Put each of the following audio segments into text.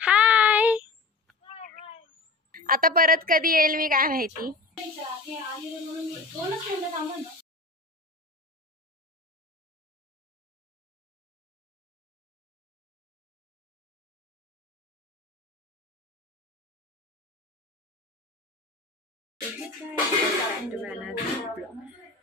हाय. आता परत कधी येईल मी काय माहिती.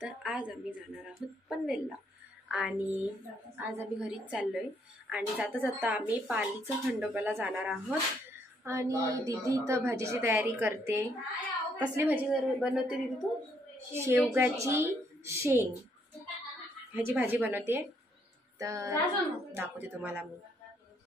तर आज आम्ही जाणार आहोत पनवेलला आणि आज आम्ही घरीच चाललोय आणि जाता जाता आम्ही पालीचं खंडोबाला जाणार आहोत आणि दीदी इथं भाजीची तयारी करते. कसली भाजी बनवते दीदी तू? शेवगाची शेंग ह्याची भाजी बनवते. तर दाखवते तुम्हाला मी.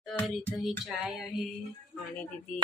तर इथं ही चाय आहे आणि दीदी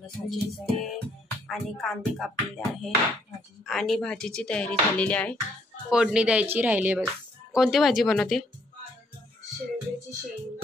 लसूण चिरते आणि कांदे कापलेले आहेत आणि भाजीची तयारी झालेली आहे. फोडणी द्यायची राहिली आहे बस. कोणती भाजी बनवते? शेवग्याची शेंग.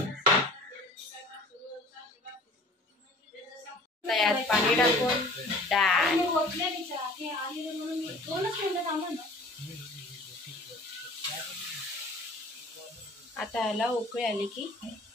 तयात पाणी टाकून डाळ. आता याला उकळी आली की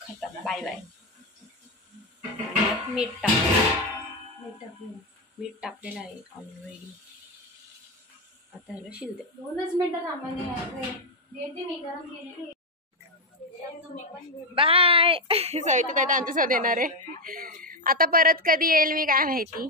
खतम. Bye bye. मीठ टाकलेलं आहे ऑलरेडी. आता ह्याला शिजते. 2 मिनिटं बाय. सविता काय आमच्यासोबत येणार आहे. आता परत कधी येईल मी काय माहिती.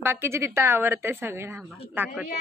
बाकीचे तिथं आवडते सगळे. दाखवते.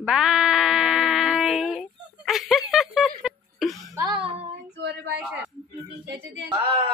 बाय.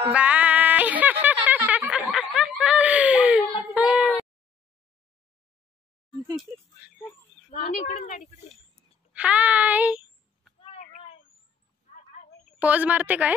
बाय. हाय. पोज मारते काय?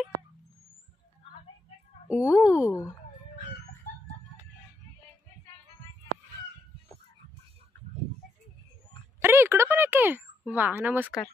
अरे इकडं पण आहे काय? वा नमस्कार.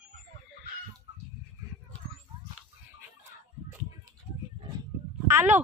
आलो.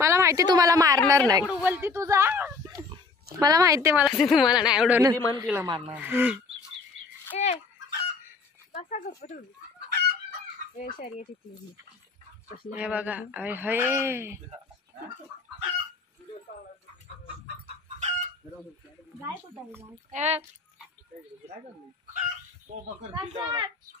मला माहिती तुम्हाला मारणार नाही. बोलती तुझा मला माहिती. मला ते तुम्हाला नाही आवडणार. मन तिला मारणार. हे बघा.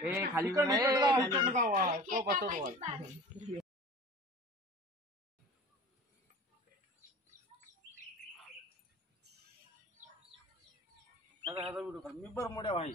हे खाली मी बर मोठ्या भाई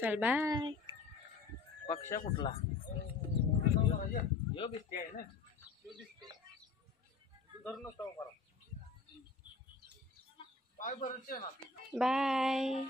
चल बाय. पक्ष कुठला? बाय.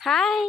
हाय.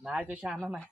नाही तो शहाणा नाही.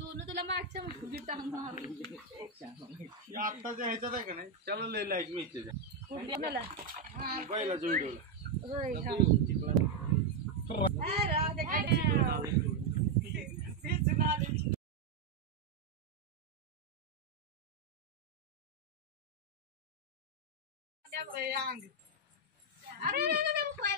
सोनू तुला मागच्या आता जे ह्याच्यात आहे का नाही त्याला लय लाईक मिळते. बैलाच्या व्हिडिओला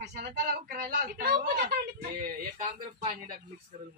कशाला त्याला उकरायला एक काम कर. पाणी टाक मिक्स करून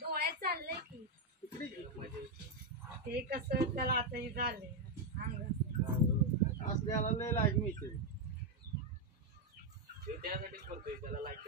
डोळ्यात चाललंय की ते कसं त्याला आता हे झालंय. असल्याला लय लाईक मिळते त्यासाठी करतोय त्याला लाईक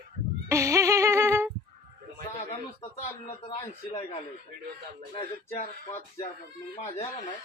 साधा नुसता चालला तर 80 लाईक आले व्हिडिओ चालला नाही तर 4-5 माझ्या याला नाही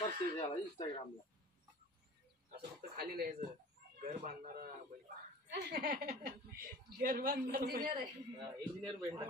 परसेज याला इंस्टाग्रामला असं फक्त खाली लिहायचं घर बांधणारा घर बांधणारा इंजिनियर आहे इंजिनियर भेटला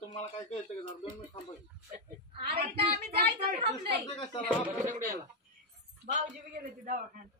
तुम्हाला काय कळतं का 2 मिनिट थांबायचं भाऊजी गेले ते दवाखान्यात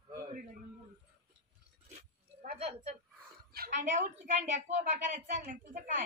कांड्या उठती कांड्या कोबा करायचं चाललंय तुझं काय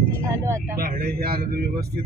निघालो आता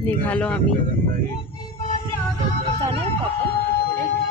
निघालो आम्ही चालू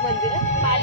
मंदिरात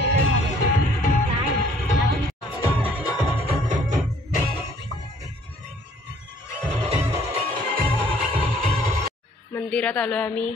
मंदिरात आलोय आम्ही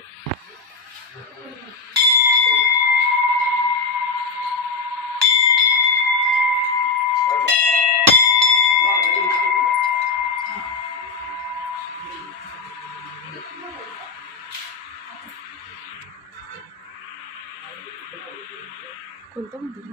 कोणतं मंदिर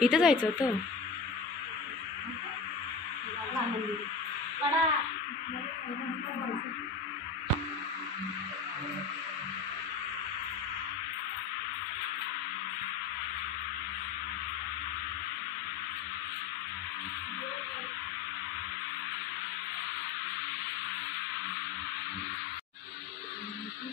इथं जायचं होतं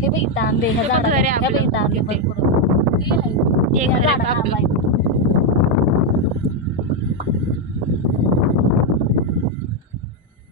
हे बघ तांबे हे झाड आहे हे बघ तांबे भरपूर ते घर आहे आपलं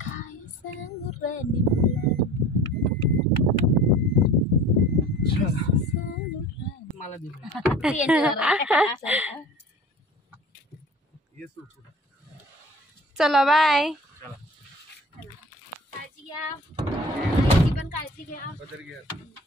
काय सांगू रे मला दे चला बाय काळजी घ्या आईची पण काळजी घ्या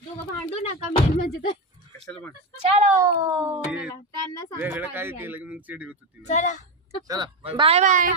दोघं भांडू नका मेन म्हणजे तर कशाला म्हण चलो त्यांना वेगळं काय केलं की मग चिडी होत होती चला चला बाय बाय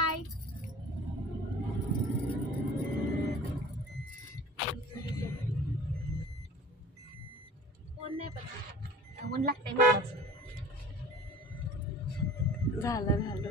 कोण नाही पण ऊन लागतंय मला झालं झालं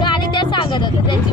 गाडी त्या सांगत होते त्यांची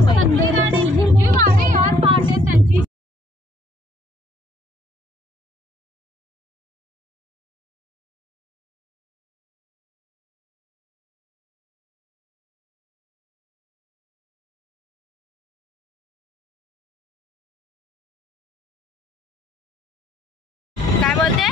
काय बोलते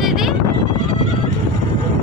दीदी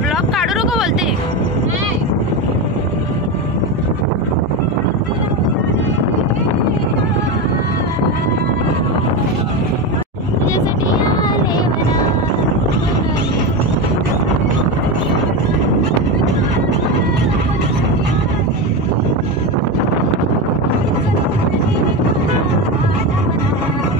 ब्लॉग काढू नको बोलते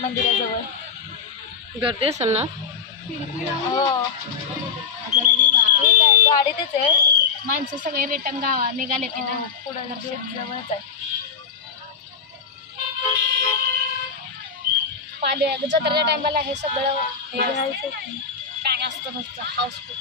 मंदिराजवळ गर्दी असेल ना हो गाडीतच आहे माणसं सगळे रिटर्न गावा निघाले ते ना पुढे जवळच आहे पाले जत्रेच्या टायमाला हे सगळं काय असतं मस्त हाऊसफुल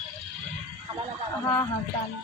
हा हा चालेल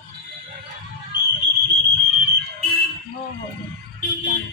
हो हो चालेल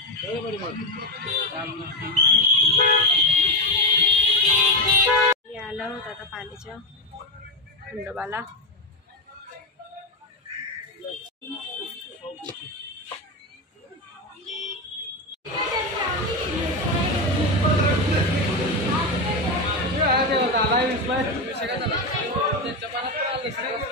आलं होतं आता पालीच्या खंडोबाला.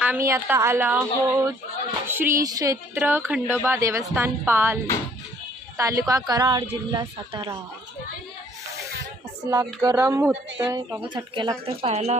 आम्ही आता आलो आहोत श्री क्षेत्र खंडोबा देवस्थान पाल, तालुका कराड, जिल्हा सातारा. कसला गरम होतंय बाबा, चटके लागते पायाला.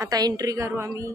आता एंट्री करू आम्ही.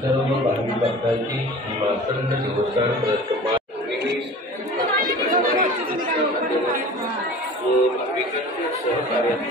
सर्व भावी भक्तांची मार्तंड देवस्थान प्रस्थान भाविकांच्या सहकार्याने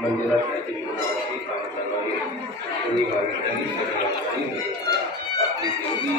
मंदिराच्या जीवनाची पाहणारे आणि भाविकांनी सर्वांनी आपली देवी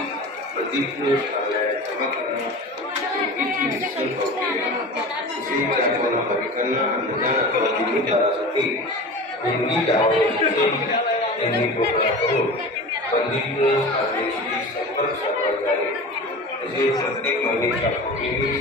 प्रदीप जमा करा. देवीची विसर्जन भाविकांना अन्नदान दिली जाण्यासाठी देवी गावाचे त्यांनी घोषणा करून पंडित आदेशी संपर्क साधला आहे. तसे प्रत्येक महिन्याच्या पूर्वी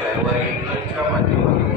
यांच्या माध्यमातून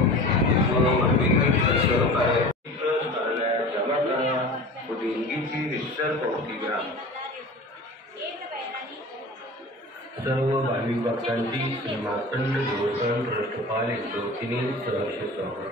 सर्व भाविक भक्तांची श्री मार्तंड देवस्थान ट्रस्टपाल ज्योतिनी सहर्ष स्वागत.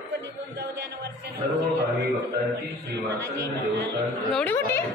सर्व भाविक भक्तांची श्री मार्तंड देवस्थान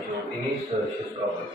ज्योतिनी सहर्ष स्वागत.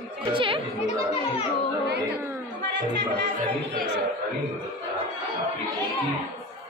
आपली देवी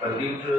पवित्र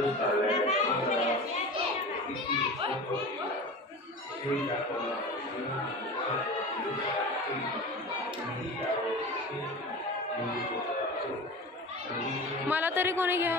मला तरी कोणी घ्या.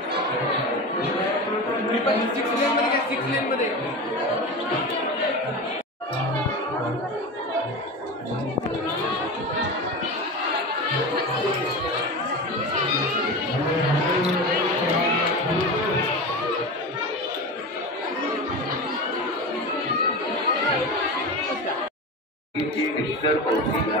विस्तर पौतीला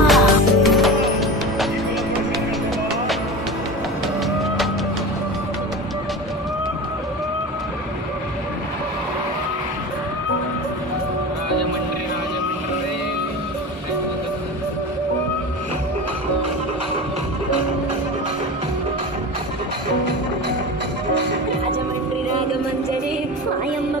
राजमंड्री रागमंजरी मायम्म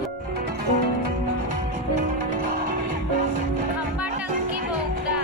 खंबा टंकी बोगदा.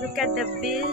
Look at the bill.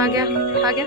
आ गया आ गया.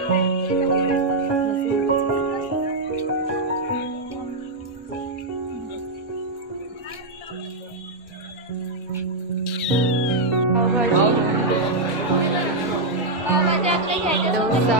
डोसा.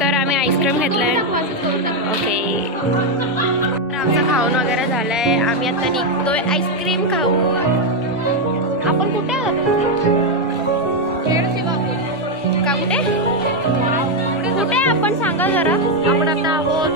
तर आम्ही आईस्क्रीम घेतलंय. ओके, तर आमचं खाऊन वगैरे झालंय. आम्ही आता निघतोय आईस्क्रीम खाऊ. आपण कुठे आहोत? का कुठे कुठे आपण सांगा जरा. आपण आता आहोत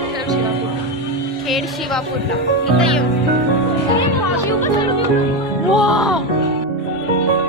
खेड शिवापूरला. इथं येऊ.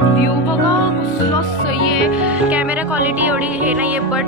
व्ह्यू बघा कसला सही आहे. कॅमेरा क्वालिटी एवढी हे नाहीये, बट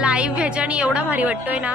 लाईव्ह ह्याच्याने एवढा भारी वाटतोय ना.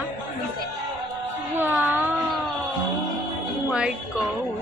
माय गॉड,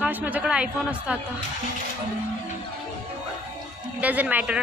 काश माझ्याकडे आयफोन असता आता. Doesn't matter.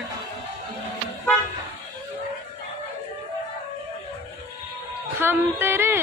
हम तेरे